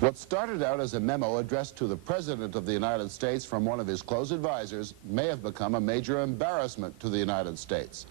What started out as a memo addressed to the President of the United States from one of his close advisors may have become a major embarrassment to the United States.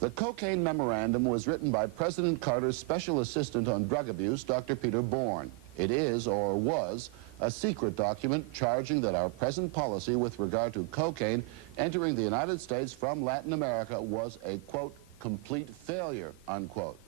The cocaine memorandum was written by President Carter's special assistant on drug abuse, Dr. Peter Bourne. It is, or was, a secret document charging that our present policy with regard to cocaine entering the United States from Latin America was a, quote, complete failure, unquote.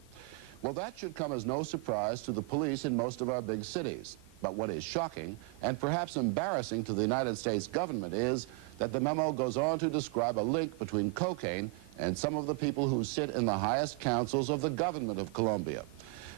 Well, that should come as no surprise to the police in most of our big cities. But what is shocking, and perhaps embarrassing to the United States government, is that the memo goes on to describe a link between cocaine and some of the people who sit in the highest councils of the government of Colombia.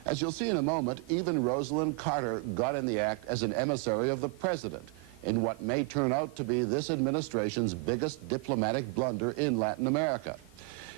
As you'll see in a moment, even Rosalind Carter got in the act as an emissary of the president in what may turn out to be this administration's biggest diplomatic blunder in Latin America.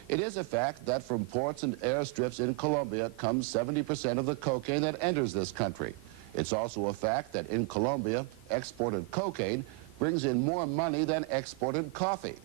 It is a fact that from ports and airstrips in Colombia comes 70% of the cocaine that enters this country. It's also a fact that in Colombia, exported cocaine brings in more money than exported coffee.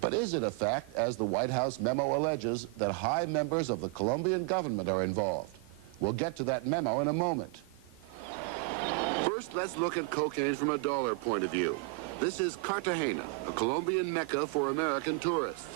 But is it a fact, as the White House memo alleges, that high members of the Colombian government are involved? We'll get to that memo in a moment. First, let's look at cocaine from a dollar point of view. This is Cartagena, a Colombian mecca for American tourists.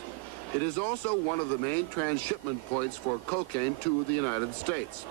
It is also one of the main transshipment points for cocaine to the United States.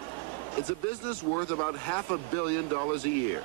It's a business worth about $500 million a year.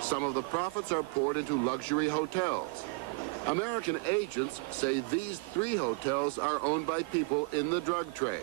Some of the profits are poured into luxury hotels. American agents say these 3 hotels are owned by people in the drug trade.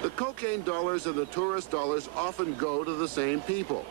The cocaine dollars and the tourist dollars often go to the same people.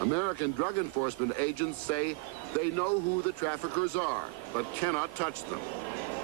American drug enforcement agents say they know who the traffickers are, but cannot touch them.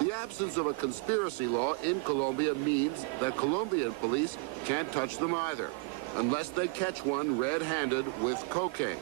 The absence of a conspiracy law in Colombia means that Colombian police can't touch them either, unless they catch one red-handed with cocaine.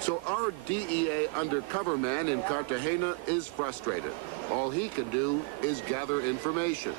So our DEA undercover man in Cartagena is frustrated. All he can do is gather information.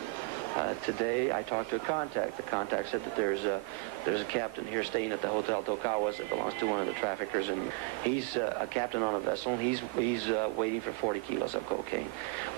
Today I talked to a contact. The contact said that there's a captain here staying at the Hotel Tocawas that belongs to one of the traffickers, and he's a captain on a vessel. He's waiting for 40 kilos of cocaine.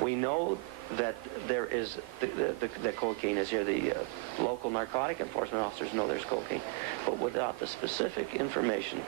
We know that there is the cocaine is here. The local narcotic enforcement officers know there's cocaine, but without the specific information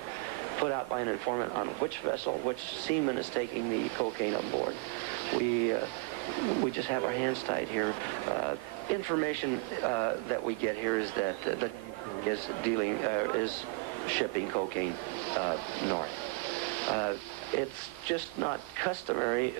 put out by an informant on which vessel, which seaman is taking the cocaine on board, we just have our hands tied here. Information that we get here is that is shipping cocaine north. It's just not customary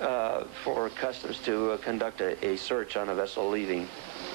for customs to conduct a search on a vessel leaving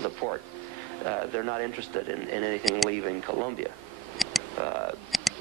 the port. They're not interested in anything leaving Colombia.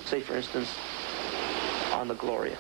Say, for instance, on the Gloria,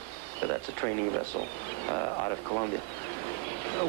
that's a training vessel out of Colombia.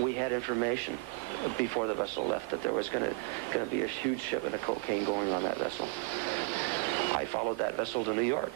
We had information before the vessel left that there was going to be a huge shipment of cocaine going on that vessel. I followed that vessel to New York.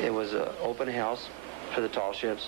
It was an open house for the tall ships.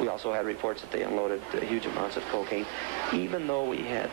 We also had reports that they unloaded huge amounts of cocaine. Even though we had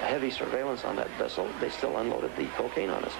heavy surveillance on that vessel, they still unloaded the cocaine on us.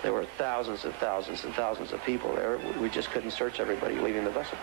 There were thousands and thousands and thousands of people there. We just couldn't search everybody leaving the vessel.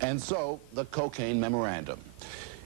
And so, the cocaine memorandum.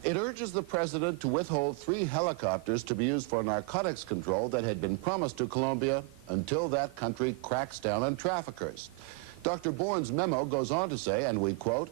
It urges the president to withhold 3 helicopters to be used for narcotics control that had been promised to Colombia until that country cracks down on traffickers. Dr. Bourne's memo goes on to say, and we quote,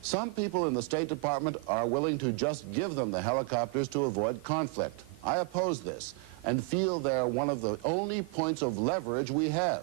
"Some people in the State Department are willing to just give them the helicopters to avoid conflict. I oppose this and feel they're one of the only points of leverage we have.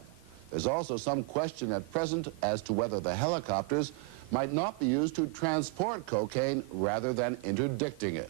There's also some question at present as to whether the helicopters might not be used to transport cocaine rather than interdicting it."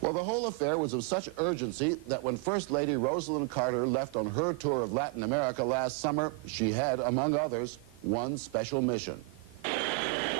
Well, the whole affair was of such urgency that when First Lady Rosalind Carter left on her tour of Latin America last summer, she had, among others, one special mission.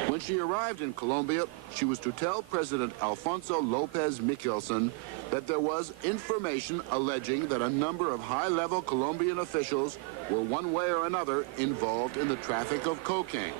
When she arrived in Colombia, she was to tell President Alfonso Lopez Michelson that there was information alleging that a number of high-level Colombian officials were one way or another involved in the traffic of cocaine.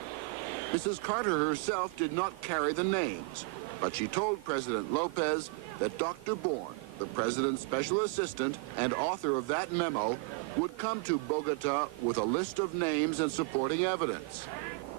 Mrs. Carter herself did not carry the names, but she told President Lopez that Dr. Bourne, the president's special assistant and author of that memo, would come to Bogota with a list of names and supporting evidence.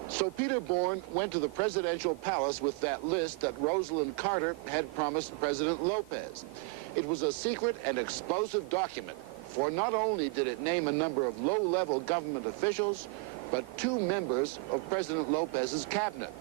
So Peter Bourne went to the presidential palace with that list that Rosalind Carter had promised President Lopez. It was a secret and explosive document, for not only did it name a number of low-level government officials, but 2 members of President Lopez's cabinet,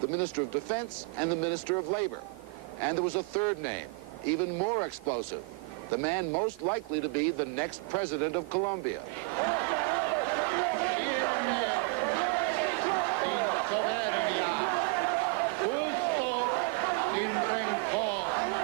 the Minister of Defense and the Minister of Labor. And there was a third name, even more explosive, the man most likely to be the next president of Colombia.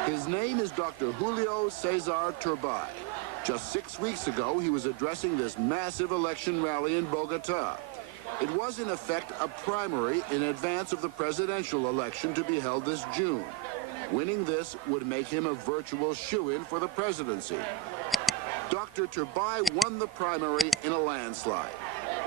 His name is Dr. Julio Cesar Turbay. Just 6 weeks ago, he was addressing this massive election rally in Bogota. It was, in effect, a primary in advance of the presidential election to be held this June. Winning this would make him a virtual shoo-in for the presidency. Dr. Turbay won the primary in a landslide.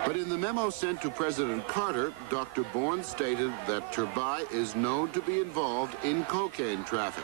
But in the memo sent to President Carter, Dr. Bourne stated that Turbay is known to be involved in cocaine traffic.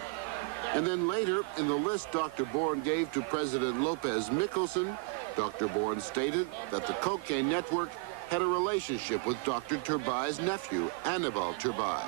And then later, in the list Dr. Bourne gave to President Lopez Michelson, Dr. Bourne stated that the cocaine network had a relationship with Dr. Turbay's nephew, Anibal Turbay.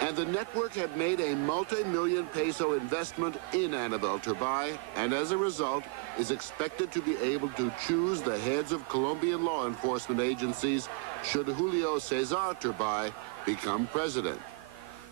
And the network had made a multi-million peso investment in Anibal Turbay, and as a result, is expected to be able to choose the heads of Colombian law enforcement agencies should Julio Cesar Turbay become president.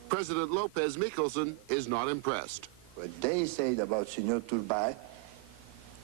President Lopez Michelson is not impressed. What they said about Senor Turbay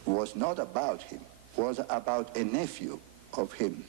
was not about him, was about a nephew of him.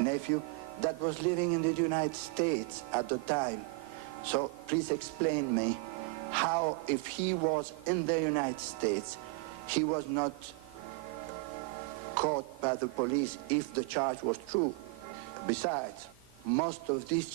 Nephew that was living in the United States at the time. So please explain me how, if he was in the United States, he was not caught by the police if the charge was true. Besides, most of this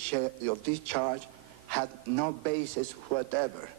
charge had no basis whatever.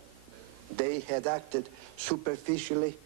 They had acted superficially,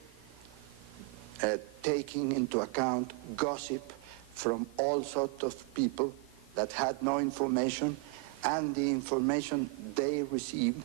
taking into account gossip from all sorts of people that had no information, and the information they received,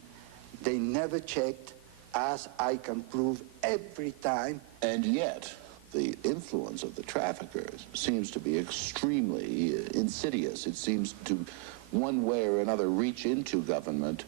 they never checked, as I can prove every time. And yet, the influence of the traffickers seems to be extremely insidious. It seems to, one way or another, reach into government,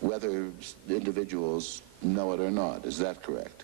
whether individuals know it or not. Is that correct?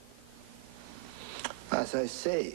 As I say,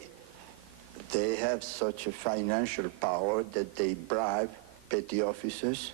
they have such a financial power that they bribe petty officers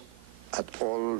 at all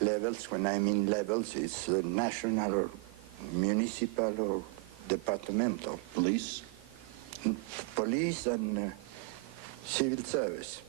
levels. When I mean levels, it's national or municipal or departmental. Police? Police and civil service.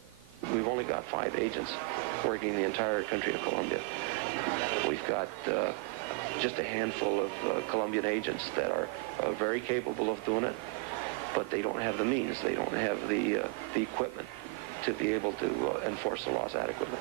We've only got 5 agents working the entire country of Colombia. We've got just a handful of Colombian agents that are very capable of doing it, but they don't have the means, they don't have the equipment to be able to enforce the laws adequately.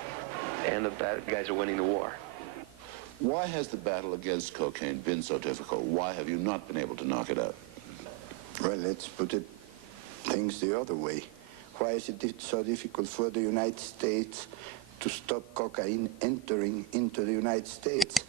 And the bad guys are winning the war. Why has the battle against cocaine been so difficult? Why have you not been able to knock it out? Well, let's put things the other way. Why is it so difficult for the United States to stop cocaine entering into the United States?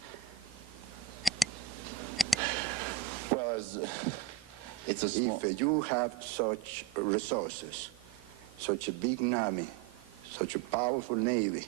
Well, it's a small... If you have such resources, such a big army, such a powerful navy,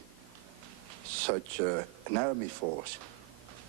such an army force,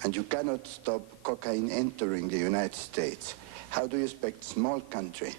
and you cannot stop cocaine entering the United States, how do you expect a small country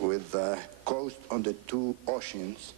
with a coast on the 2 oceans,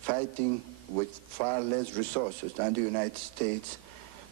fighting with far less resources than the United States,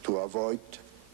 to avoid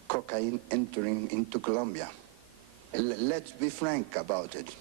cocaine entering into Colombia? Let's be frank about it.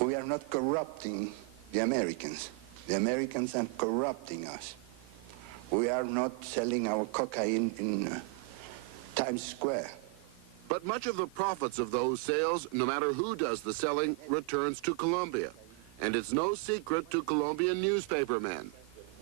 We are not corrupting the Americans. The Americans are corrupting us. We are not selling our cocaine in Times Square. But much of the profits of those sales, no matter who does the selling, returns to Colombia. And it's no secret to Colombian newspapermen.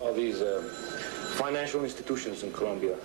All these financial institutions in Colombia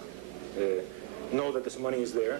know that this money is there.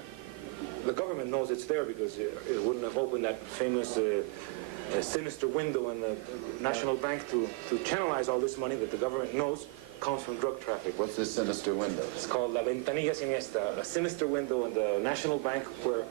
The government knows it's there because it wouldn't have opened that famous sinister window in the National Bank to channelize all this money that the government knows comes from drug traffic. What's this sinister window? It's called La Ventanilla Siniestra, a sinister window in the National Bank where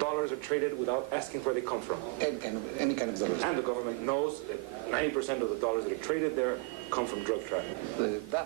dollars are traded without asking where they come from. Any kind of dollars. And the government knows that 90% of the dollars that are traded there come from drug traffic.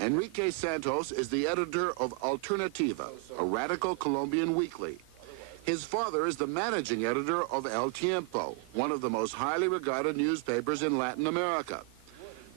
Enrique Santos is the editor of Alternativa, a radical Colombian weekly. His father is the managing editor of El Tiempo, one of the most highly regarded newspapers in Latin America.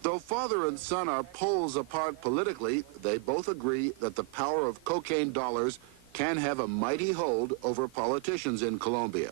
Though father and son are poles apart politically, they both agree that the power of cocaine dollars can have a mighty hold over politicians in Colombia.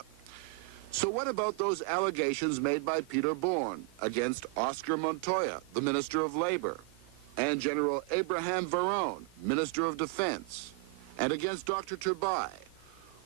So what about those allegations made by Peter Bourne against Oscar Montoya, the Minister of Labor, and General Abraham Verón, Minister of Defense, and against Dr. Turbay?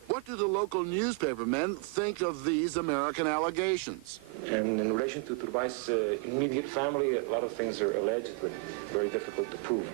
What do the local newspapermen think of these American allegations? And in relation to Turbay's immediate family, a lot of things are alleged, but very difficult to prove.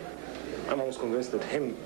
I'm almost convinced that him,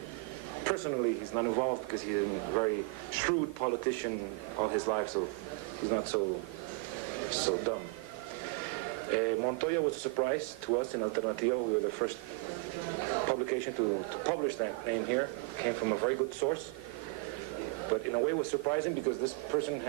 personally, he's not involved because he's a very shrewd politician all his life, so he's not so dumb. Montoya was a surprise to us in Alternativa. We were the first publication to publish that name here. It came from a very good source. But in a way it was surprising because this person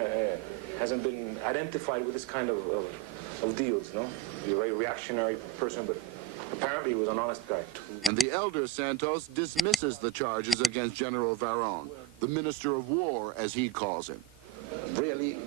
hasn't been identified with this kind of deals, no? He's a very reactionary person, but apparently he was an honest guy. And the elder Santos dismisses the charges against General Verón, the Minister of War, as he calls him. Really,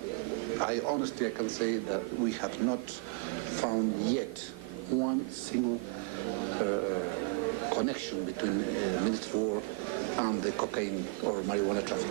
I honestly can say that we have not found yet one single connection between Minister of War and the cocaine or marijuana traffic.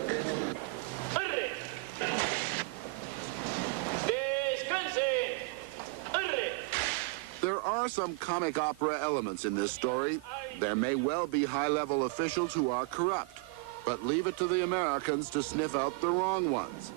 There are some comic opera elements in this story. There may well be high-level officials who are corrupt, but leave it to the Americans to sniff out the wrong ones.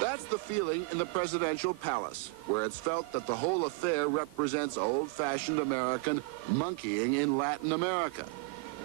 That's the feeling in the presidential palace, where it's felt that the whole affair represents old-fashioned American monkeying in Latin America.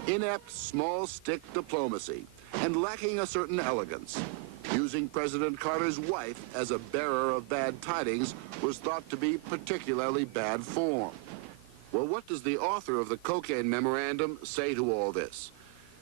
Inept, small-stick diplomacy, and lacking a certain elegance. Using President Carter's wife as a bearer of bad tidings was thought to be particularly bad form. Well, what does the author of the cocaine memorandum say to all this?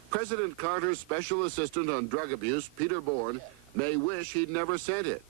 President Carter's special assistant on drug abuse, Peter Bourne, may wish he'd never sent it.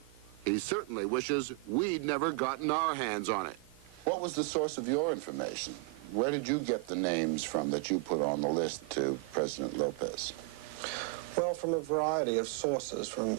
He certainly wishes we'd never gotten our hands on it. What was the source of your information? Where did you get the names from that you put on the list to President Lopez? Well, from a variety of sources, from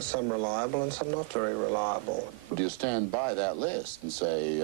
some reliable and some not very reliable. Do you stand by that list and say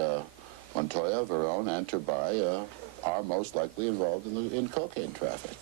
Montoya, Verón, and Turbay are most likely involved in cocaine traffic?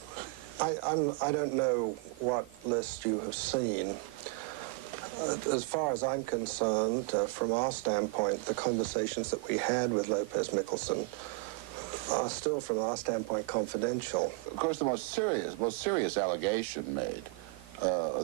I don't know what list you have seen. As far as I'm concerned, from our standpoint, the conversations that we had with Lopez Mickelson are still, from our standpoint, confidential. Of course, the most serious allegation made,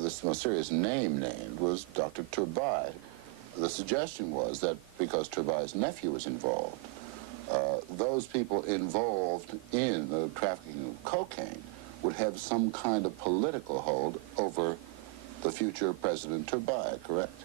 this most serious name named, was Dr. Turbay. The suggestion was that because Turbay's nephew was involved, those people involved in the trafficking of cocaine would have some kind of political hold over the future President Turbay, correct?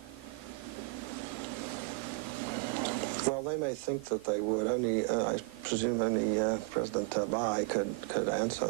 Well, they may think that they would. I presume only President Turbay could answer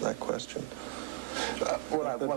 that question. But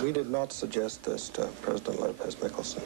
we did not suggest this to President Lopez Mickelson.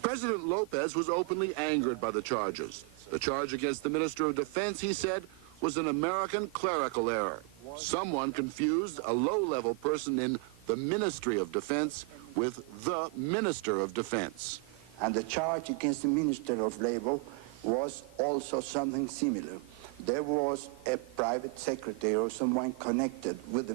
President Lopez was openly angered by the charges. The charge against the Minister of Defense, he said, was an American clerical error. Someone confused a low-level person in the Ministry of Defense with the Minister of Defense. And the charge against the Minister of Labor was also something similar. There was a private secretary or someone connected with the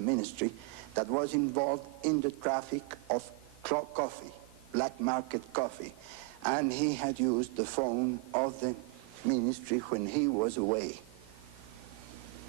ministry that was involved in the traffic of coffee, black market coffee. And he had used the phone of the ministry when he was away.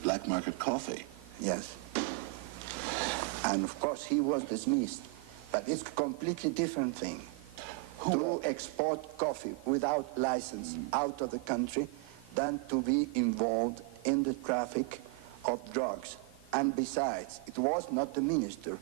Black market coffee? Yes. And of course he was dismissed. But it's a completely different thing. To export coffee without license out of the country than to be involved in the traffic of drugs. And besides, it was not the minister.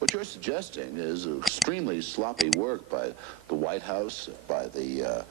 What you're suggesting is extremely sloppy work by the White House, by the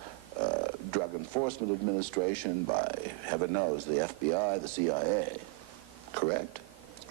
Drug Enforcement Administration, by, heaven knows, the FBI, the CIA. Correct?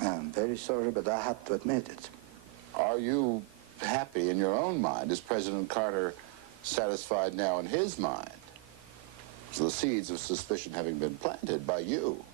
I'm very sorry, but I have to admit it. Are you happy in your own mind? Is President Carter satisfied now in his mind? So the seeds of suspicion having been planted by you.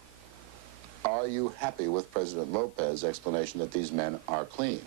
Are you happy with President Lopez's explanation that these men are clean?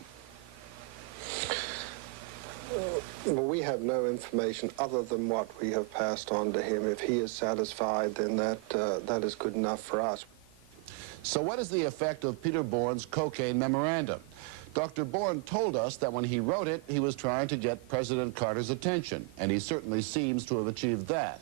Well, we have no information other than what we have passed on to him. If he is satisfied, then that is good enough for us. So what is the effect of Peter Bourne's cocaine memorandum? Dr. Bourne told us that when he wrote it, he was trying to get President Carter's attention, and he certainly seems to have achieved that.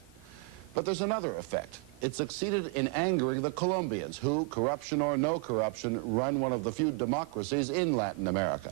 But there's another effect. It succeeded in angering the Colombians, who, corruption or no corruption, run one of the few democracies in Latin America.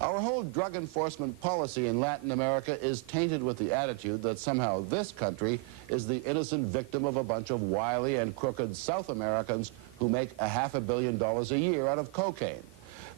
Our whole drug enforcement policy in Latin America is tainted with the attitude that somehow this country is the innocent victim of a bunch of wily and crooked South Americans who make $500 million a year out of cocaine.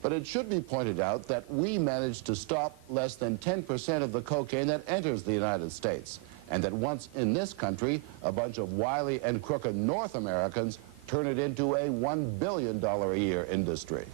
But it should be pointed out that we managed to stop less than 10% of the cocaine that enters the United States, and that once in this country, a bunch of wily and crooked North Americans turn it into a $1 billion a year industry.